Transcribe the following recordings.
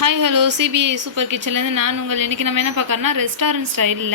Hi hello CBI super கிச்சன்லேருந்து நான் உங்கள் இன்றைக்கி நம்ம என்ன பார்க்கறோன்னா ரெஸ்டாரண்ட் ஸ்டைலில்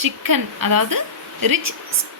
சிக்கன், அதாவது ரிச்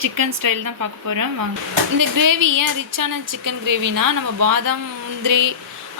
சிக்கன் ஸ்டைல் தான் பார்க்க போகிறோம். வாங்க. இந்த கிரேவி ஏன் ரிச்சான சிக்கன் கிரேவினா, நம்ம பாதாம், முந்திரி,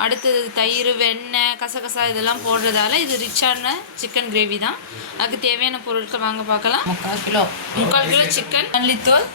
அடுத்தது தயிர், வெண்ணெய், கசகசா இதெல்லாம் போடுறதால இது ரிச்சான சிக்கன் கிரேவி தான். அதுக்கு தேவையான பொருட்கள் வாங்க பார்க்கலாம். 3/4 கிலோ சிக்கன், மல்லித்தூள்,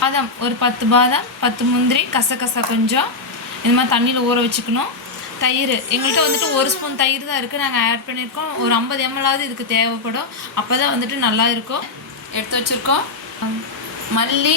பாதாம் ஒரு 10 பாதாம், 10 முந்திரி, கசகசா கொஞ்சம் இது மாதிரி தண்ணியில் ஊற வச்சுக்கணும். தயிர் எங்கள்கிட்ட வந்துட்டு 1 ஸ்பூன் தயிர் தான் இருக்குது, நாங்கள் ஆட் பண்ணியிருக்கோம். ஒரு 50 ml இதுக்கு தேவைப்படும், அப்போ தான் வந்துட்டு நல்லா இருக்கும். எடுத்து வச்சுருக்கோம். மல்லி,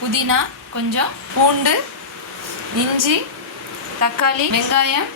புதினா கொஞ்சம், பூண்டு, இஞ்சி, தக்காளி, வெங்காயம்,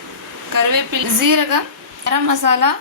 கருவேப்பிலை, ஜீரகம், கரம் மசாலா,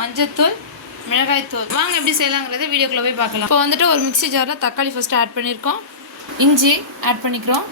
மஞ்சத்தூள், மிளகாய்த்தூள். வாங்க எப்படி செய்யலாங்கிறத வீடியோக்குள்ளே போய் பார்க்கலாம். இப்போ வந்துட்டு ஒரு மிக்ஸி ஜாரில் தக்காளி ஃபஸ்ட்டு ஆட் பண்ணியிருக்கோம், இஞ்சி ஆட் பண்ணிக்கிறோம்,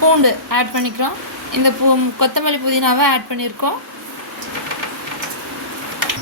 பூண்டு ஆட் பண்ணிக்கிறோம், இந்த கொத்தமல்லி புதினாவை ஆட் பண்ணியிருக்கோம்.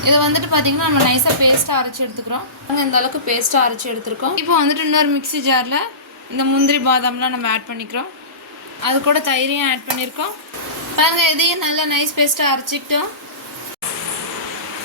இதை வந்துட்டு பார்த்திங்கன்னா நம்ம நைஸாக பேஸ்ட்டாக அரைச்சி எடுத்துக்கிறோம். நாங்கள் இந்த அளவுக்கு பேஸ்ட்டாக அரைச்சி எடுத்துருக்கோம். இப்போ வந்துட்டு இன்னொரு மிக்ஸி ஜாரில் இந்த முந்திரி பாதாம்லாம் நம்ம ஆட் பண்ணிக்கிறோம். அது கூட தயிரையும் ஆட் பண்ணியிருக்கோம். பாருங்கள், இதையும் நல்லா நைஸ் பேஸ்ட்டாக அரைச்சிக்கிட்டோம்.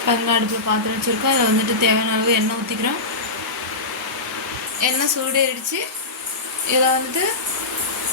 பாருங்கள், அடுப்பில் பாத்திரம் வச்சுருக்கோம். அதை வந்துட்டு தேவையான அளவு எண்ணெய் ஊற்றிக்கிறோம். எண்ணெய் சூடேறிடுச்சு. இதில் வந்துட்டு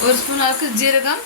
1 ஸ்பூன் அளவுக்கு ஜீரகம்,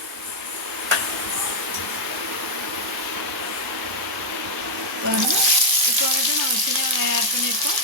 இப்போ வந்துட்டு நம்ம சின்ன வெங்காயம் ஆட் பண்ணியிருக்கோம்.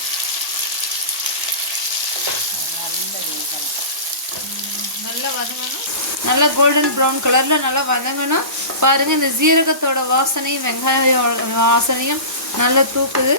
நல்லா வதங்கணும், நல்லா கோல்டன் ப்ரௌன் கலரில் நல்லா வதங்கணும். பாருங்கள், இந்த ஜீரகத்தோட வாசனையும் வெங்காயோட வாசனையும் நல்லா தூக்குது.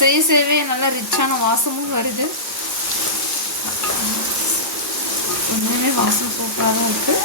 செய்யவே நல்லா ரிச்சான வாசமும் வருது. ஒன்றுமே வாசம் சூப்பராக தான் இருக்குது.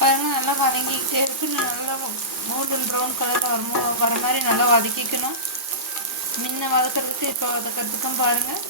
பாருங்கள், நல்லா வதங்கிக்கிட்டே இருக்குது. நல்லா கோல்டன் ப்ரௌன் கலரில் வர மாதிரி நல்லா வதக்கிக்கணும். முன்ன வதக்கிறதுக்கு இப்போ வதக்கிறதுக்கும் பாருங்கள்.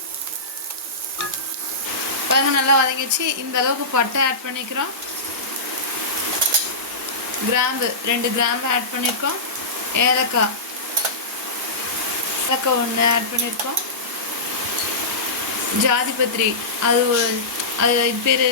நல்லா வதங்கிச்சு. இந்த அளவுக்கு பட்டை ஆட் பண்ணிக்கிறோம். கிராம்பு 2 கிராம்பு ஆட் பண்ணியிருக்கோம். ஏலக்காய் 1 ஆட் பண்ணியிருக்கோம். ஜாதிபத்திரி அது பேர்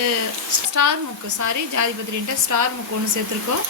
ஸ்டார் முக்கு, ஜாதிபத்திரின்ட்டு ஸ்டார் முக்கு 1 சேர்த்துருக்கோம்.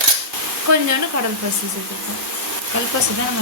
கொஞ்சோண்டு கடல்பாசி சேர்த்துருக்கோம்.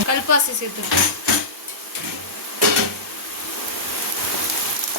கல்பாசி சேர்த்துருக்கோம்.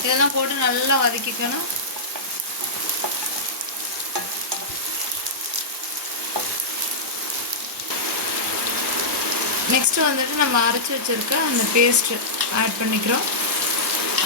இதெல்லாம் போட்டு நல்லா வதக்கிக்கணும். நெக்ஸ்ட்டு வந்துட்டு நம்ம அரைச்சி வச்சுருக்க அந்த பேஸ்ட்டு ஆட் பண்ணிக்கிறோம்.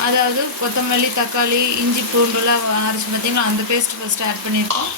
அதாவது கொத்தமல்லி, தக்காளி, இஞ்சி, பூண்டுலாம் அரைச்சி பார்த்திங்களா, அந்த பேஸ்ட்டு ஃபஸ்ட்டு ஆட் பண்ணியிருக்கோம்.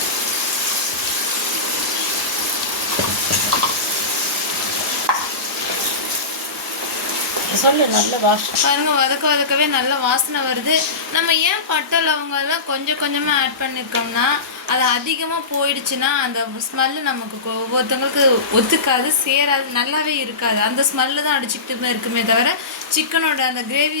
நல்ல வாசனை பாருங்க, வதக்கவே நல்ல வாசனை வருது. நம்ம ஏன் பட்டை லவங்கெல்லாம் கொஞ்சம் கொஞ்சமாக ஆட் பண்ணியிருக்கோம்னா, அது அதிகமாக போயிடுச்சுன்னா அந்த ஸ்மெல்லு நமக்கு ஒவ்வொருத்தவங்களுக்கு ஒத்துக்காது, சேராது, நல்லாவே இருக்காது. அந்த ஸ்மெல்லு தான் அடிச்சுக்கிட்டு தான் இருக்குமே தவிர சிக்கனோட அந்த கிரேவி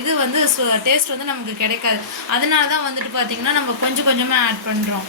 இது வந்து டேஸ்ட் வந்து நமக்கு கிடைக்காது. அதனால தான் வந்துட்டு பார்த்திங்கன்னா நம்ம கொஞ்சம் கொஞ்சமாக ஆட் பண்ணுறோம்.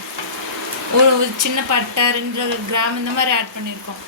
ஒரு சின்ன பட்டை 2 கிராம் இந்த மாதிரி ஆட் பண்ணியிருக்கோம்.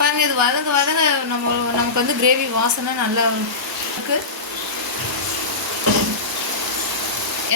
பாருங்கள், இது வதங்க நமக்கு வந்து கிரேவி வாசனை நல்லா இருக்குது.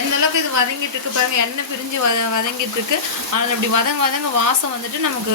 எந்த அளவுக்கு இது வதங்கிட்டு இருக்கு பாருங்கள், எண்ணெய் பிரிஞ்சு வதங்கிட்டு இருக்கு. ஆனால் அப்படி வதங்க வாசம் வந்துட்டு நமக்கு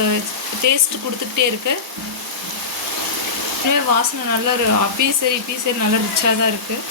டேஸ்ட் கொடுத்துக்கிட்டே இருக்கு. எனவே வாசனை நல்லா ஒரு பீசரி நல்லா ரிச்சாக தான் இருக்குது.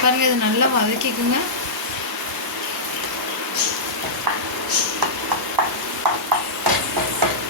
பாருங்கள், இது நல்லா வதக்கிக்குங்க.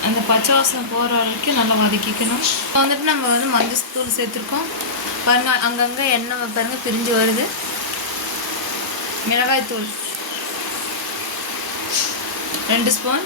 அந்த பச்சை வாசனை போகிற வரைக்கும் நல்லா வதக்கிக்கணும். இப்போ வந்துட்டு நம்ம வந்து மஞ்சள் தூள் சேர்த்துருக்கோம். பாருங்கள், அங்கங்கே எண்ணெய் பாருங்கள் பிரிஞ்சு வருது. மிளகாய்த்தூள் 2 ஸ்பூன்,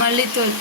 மல்லித்தூள்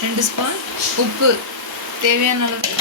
2 ஸ்பூன், உப்பு தேவையான அளவு,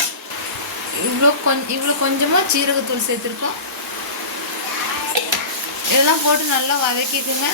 இவ்வளோ கொஞ்சமாக ஜீரகத்தூள் சேர்த்துருக்கோம். இதெல்லாம் போட்டு நல்லா வதக்கிக்குங்க.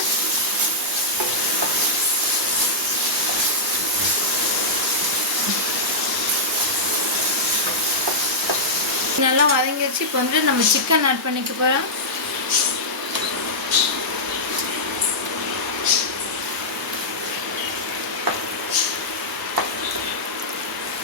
நல்லா வதங்கிடுச்சு. இப்போ வந்துட்டு நம்ம சிக்கன் ஆட் பண்ணிக்க போகிறோம்.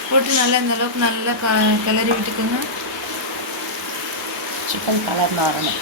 போட்டு நல்லா இந்த அளவுக்கு நல்லா கிளறி விட்டுக்கோங்க. சிக்கன் கலர் மாறணும்.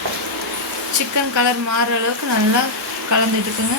சிக்கன் கலர் மாறுற அளவுக்கு நல்லா கலந்துட்டுக்குங்க.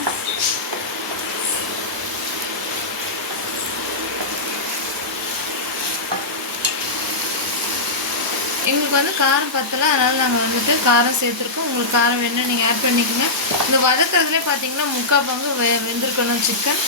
எங்களுக்கு வந்து காரம் பத்தலை, அதனால் நாங்கள் வந்துட்டு காரம் சேர்த்துருக்கோம். உங்களுக்கு காரம் வேணும்னா நீங்கள் ஆட் பண்ணிக்கோங்க. இந்த வதக்கிறதுலே பார்த்தீங்கன்னா 3/4 பங்கு வெந்திருக்கணும் சிக்கன்.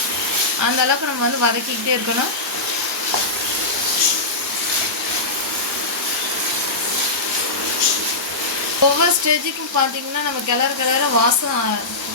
அந்த அளவுக்கு நம்ம வந்து வதக்கிக்கிட்டே இருக்கணும். ஒவ்வொரு ஸ்டேஜுக்கும் பார்த்தீங்கன்னா நம்ம கிளற வாசம்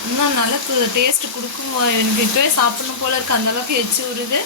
இன்னும் நல்லா டேஸ்ட்டு கொடுக்கும். எனக்கு இப்போவே சாப்பிடணும் போல் இருக்குது, அந்தளவுக்கு எச்சு வருது.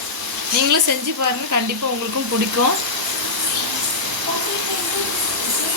நீங்களும் செஞ்சு பாருங்கள், கண்டிப்பாக உங்களுக்கும் பிடிக்கும்.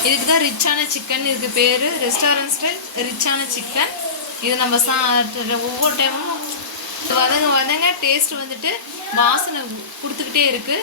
இதுக்கு தான் ரிச்சான சிக்கன், இதுக்கு பேர் ரெஸ்டாரண்ட் ஸ்டைல் ரிச்சான சிக்கன். இது நம்ம ஒவ்வொரு டைமும் வதங்க டேஸ்ட் வந்துட்டு வாசனை கொடுத்துக்கிட்டே இருக்குது.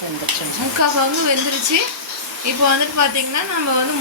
3/4 பங்கு வெந்துருச்சு. இப்போ வந்துட்டு பார்த்தீங்கன்னா நம்ம வந்து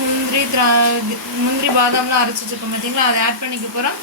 முந்திரி பாதாம்லாம் அரைச்சி வச்சுருக்கோம் பார்த்தீங்களா, அதை ஆட் பண்ணிக்க போகிறோம்.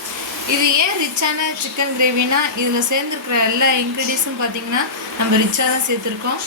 இது ஏன் ரிச்சான சிக்கன் கிரேவினா, இதில் சேர்ந்துருக்கிற எல்லா இன்க்ரீடியன்ஸும் பார்த்தீங்கன்னா நம்ம ரிச்சாக தான் சேர்த்துருக்கோம்.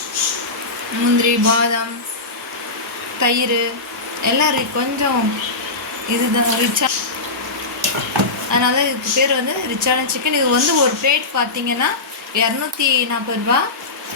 முந்திரி, பாதாம், தயிர் எல்லாம் கொஞ்சம் இதுதான் ரிச்சாக, அதனால இதுக்கு பேர் வந்து ரிச்சான சிக்கன். இது வந்து ஒரு பிளேட் பார்த்தீங்கன்னா 240 ரூபா.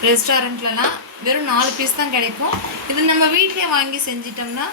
ரெஸ்டாரண்ட்லலாம் வெறும் 4 பீஸ் தான் கிடைக்கும். இது நம்ம வீட்டிலே வாங்கி செஞ்சிட்டோம்னா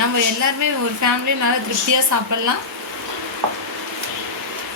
நம்ம எல்லாருமே ஒரு ஃபேமிலியும் நல்லா திருப்தியாக சாப்பிட்லாம்.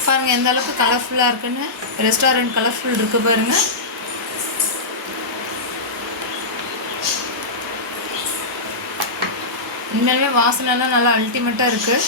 பாருங்கள் எந்த அளவுக்கு கலர்ஃபுல்லாக இருக்குன்னு. ரெஸ்டாரண்ட் கலர்ஃபுல் இருக்குது பாருங்கள். உண்மையிலுமே வாசனைலாம் நல்லா அல்டிமேட்டாக இருக்குது.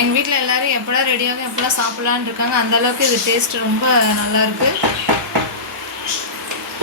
எங்கள் வீட்டில் எல்லோரும் எப்படா ரெடியாகும் எப்படா சாப்பிட்லான்னு இருக்காங்க. அந்தளவுக்கு இது டேஸ்ட் ரொம்ப நல்லாயிருக்கு.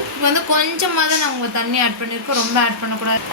இப்போ வந்து கொஞ்சமாக தான் நாங்கள் தண்ணி ஆட் பண்ணியிருக்கோம், ரொம்ப ஆட் பண்ணக்கூடாது.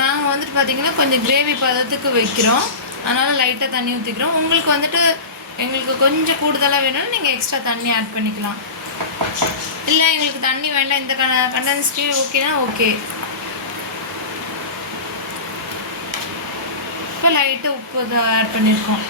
நாங்கள் வந்துட்டு பார்த்திங்கன்னா கொஞ்சம் கிரேவி பதத்துக்கு வைக்கிறோம், அதனால் லைட்டாக தண்ணி ஊற்றிக்கிறோம். உங்களுக்கு வந்துட்டு எங்களுக்கு கொஞ்சம் கூடுதலாக வேணும்னா நீங்கள் எக்ஸ்ட்ரா தண்ணி ஆட் பண்ணிக்கலாம். இல்லை எங்களுக்கு தண்ணி வேண்டாம், இந்த கண்டென்சிட்டி ஓகேனா ஓகே. இப்போ லைட்டாக உப்பு ஆட் பண்ணியிருக்கோம்.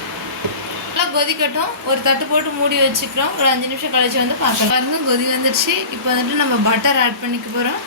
நல்லா கொதிக்கட்டும். ஒரு தட்டு போட்டு மூடி வச்சுக்கிறோம். ஒரு 5 நிமிஷம் கழிச்சு வந்து பார்க்கலாம். பாருங்க கொதி வந்துடுச்சு. இப்போ வந்துட்டு நம்ம பட்டர் ஆட் பண்ணிக்க போகிறோம்.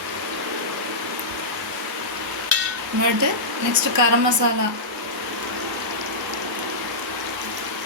Next garam masala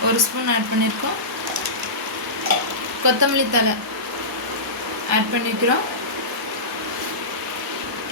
1 spoon add பண்ணியிருக்கோம். கொத்தமல்லி தழை ஆட் பண்ணிக்கிறோம்.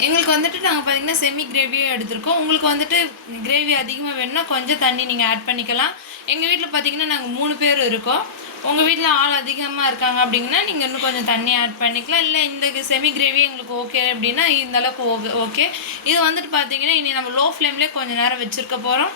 எங்களுக்கு வந்துட்டு நாங்கள் பார்த்திங்கன்னா செமி கிரேவியும் எடுத்திருக்கோம். உங்களுக்கு வந்துட்டு கிரேவி அதிகமாக வேணும்னா கொஞ்சம் தண்ணி நீங்கள் ஆட் பண்ணிக்கலாம். எங்கள் வீட்டில் பார்த்திங்கன்னா நாங்கள் 3 பேர் இருக்கோம். உங்கள் வீட்டில் ஆள் அதிகமாக இருக்காங்க அப்படிங்கன்னா நீங்கள் இன்னும் கொஞ்சம் தண்ணி ஆட் பண்ணிக்கலாம். இல்லை இந்த செமி கிரேவி எங்களுக்கு ஓகே அப்படின்னா இந்த அளவுக்கு ஓகே. இது வந்துட்டு பார்த்திங்கன்னா இனி நம்ம லோ ஃப்ளேம்லேயே கொஞ்சம் நேரம் வச்சுருக்க போகிறோம்.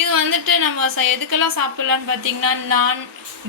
இது வந்துட்டு நம்ம எதுக்கெல்லாம் சாப்பிட்லான்னு பார்த்திங்கன்னா நான்,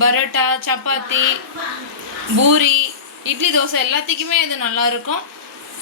பரோட்டா, சப்பாத்தி, பூரி, இட்லி, தோசை எல்லாத்துக்குமே இது நல்லாயிருக்கும்.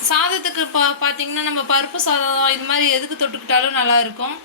சாதத்துக்கு பார்த்திங்கன்னா நம்ம பருப்பு சாதம் இது மாதிரி எதுக்கு தொட்டுக்கிட்டாலும் நல்லாயிருக்கும்.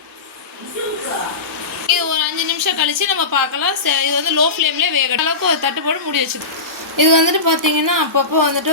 இது ஒரு 5 நிமிஷம் கழித்து நம்ம பார்க்கலாம். இது வந்து லோ ஃப்ளேம்லேயே வேக அளவுக்கு ஒரு தட்டு போட்டு மூடி வச்சுக்கணும். இது வந்துட்டு பார்த்திங்கன்னா அப்பப்போ வந்துட்டு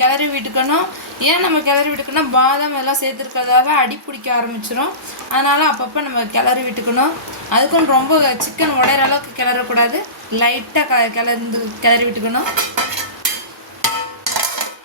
கிளறி விட்டுக்கணும். ஏன் நம்ம கிளறி விட்டுக்கணும், பாதாம் எல்லாம் சேர்த்துருக்கிறதால அடி பிடிக்க ஆரம்பிச்சிடும். அதனால் அப்பப்போ நம்ம கிளறி விட்டுக்கணும். அதுக்கும் ரொம்ப சிக்கன் உடையிற அளவுக்கு கிளறக்கூடாது, லைட்டாக கிளறி விட்டுக்கணும்.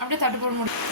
அப்படியே தட்டு போட முடியும்.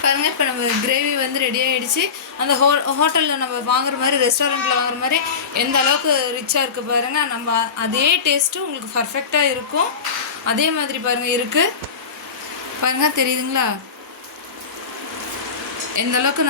பாருங்கள் இப்போ நம்ம கிரேவி வந்து ரெடி ஆகிடுச்சு. அந்த ஹோட்டலில் நம்ம வாங்குற மாதிரி ரெஸ்டாரண்ட்டில் வாங்குற மாதிரி எந்த அளவுக்கு ரிச்சாக இருக்குது பாருங்கள். நம்ம அதே டேஸ்ட்டு உங்களுக்கு பர்ஃபெக்டாக இருக்கும். அதே மாதிரி பாருங்கள் இருக்குது பாருங்கள், தெரியுதுங்களா எந்த அளவுக்கு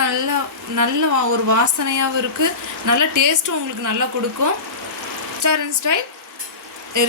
நல்ல ஒரு வாசனையாகவும் இருக்குது. நல்ல டேஸ்ட்டும் உங்களுக்கு நல்லா கொடுக்கும். ரெஸ்டாரண்ட் ஸ்டைல்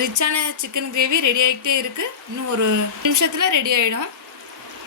ரிச்சான சிக்கன் கிரேவி ரெடி ஆகிட்டே இருக்குது. இன்னும் ஒரு நிமிஷத்தில் ரெடி ஆகிடும்.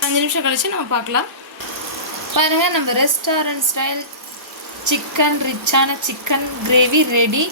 5 நிமிஷம் கழிச்சு நம்ம பார்க்கலாம். பாருங்கள் நம்ம ரெஸ்டாரண்ட் ஸ்டைல் ரிச்சான சிக்கன் கிரேவி ரெடி.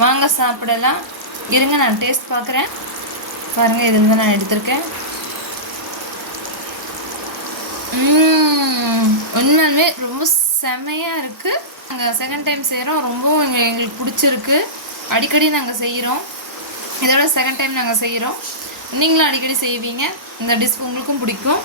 வாங்க சாப்பிடலாம். இருங்க நான் டேஸ்ட் பார்க்குறேன். பாருங்கள் இது வந்து நான் எடுத்திருக்கேன். உண்மையுமே ரொம்ப செமையாக இருக்குது. நாங்கள் செகண்ட் டைம் செய்கிறோம். ரொம்பவும் எங்களுக்கு பிடிச்சிருக்கு. அடிக்கடி நாங்கள் செய்கிறோம். இதோட செகண்ட் டைம் நாங்கள் செய்கிறோம். நீங்களும் அடிக்கடி செய்வீங்க. இந்த டிஷ் உங்களுக்கும் பிடிக்கும்.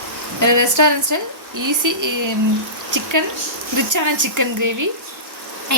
ரெஸ்டாரண்ட் ஸ்டைல் ஈஸி ரிச்சான சிக்கன் கிரேவி.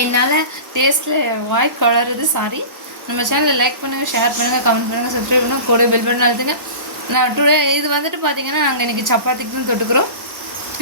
என்னால் டேஸ்ட்டில் வாய் குளறுது, சாரி. நம்ம சேனலை லைக் பண்ணுங்கள், ஷேர் பண்ணுங்கள், கமெண்ட் பண்ணுங்கள், சப்ஸ்கிரைப் பண்ணுங்கள், கூட பெல் பட்டன் அழுத்துங்க. நான் டுடே இது வந்துட்டு பார்த்தீங்கன்னா நாங்கள் இன்றைக்கி சப்பாத்திக்கு தான் தொட்டுக்கிறோம்.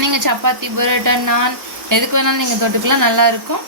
நீங்கள் சப்பாத்தி, பரோட்டா, நான் எதுக்கு வேணாலும் நீங்கள் தொட்டுக்கலாம், நல்லாயிருக்கும்.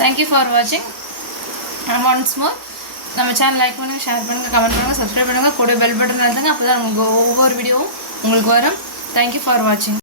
தேங்க்யூ ஃபார் வாட்சிங். ஒன்ஸ் மோர் நம்ம சேனல் லைக் பண்ணுங்கள், ஷேர் பண்ணுங்கள், கமெண்ட் பண்ணுங்கள், சப்ஸ்கிரைப் பண்ணுங்கள், கூட பெல் பட்டன் அழுத்துங்க. அப்போ தான் உங்களுக்கு ஒவ்வொரு வீடியோவும் உங்களுக்கு வரும். தேங்க்யூ ஃபார் வாட்சிங்.